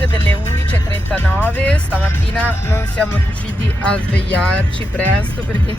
mezzanotte delle 11:39. Stamattina non siamo riusciti a svegliarci presto perché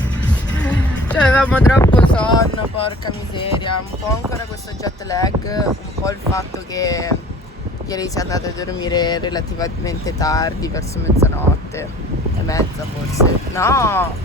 avevamo troppo sonno, porca miseria. Un po' ancora questo jet lag, un po' il fatto che ieri si è andato a dormire relativamente tardi, verso mezzanotte e mezza forse. No,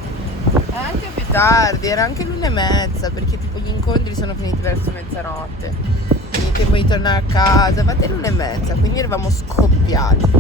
anche più tardi, era anche l'1:30, perché tipo gli incontri sono finiti verso mezzanotte, quindi tempo di tornare a casa, infatti l'1:30, quindi eravamo scoppiati,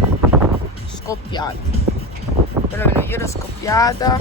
perlomeno io ero scoppiata.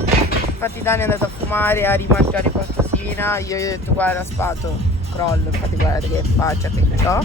Infatti Dani è andato a fumare, a rimangiare qualcosina, io gli ho detto guarda Spato, crollo, infatti guarda che faccia che ho.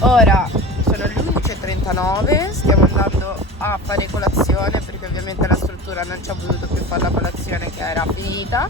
Ora sono le 11:39, stiamo andando a fare colazione perché ovviamente la struttura non ci ha potuto più fare la colazione che era finita.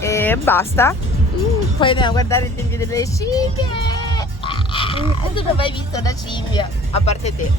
E basta. Poi andiamo a guardare il tempio delle scimmie. E tu non hai mai visto una scimmia? A parte te.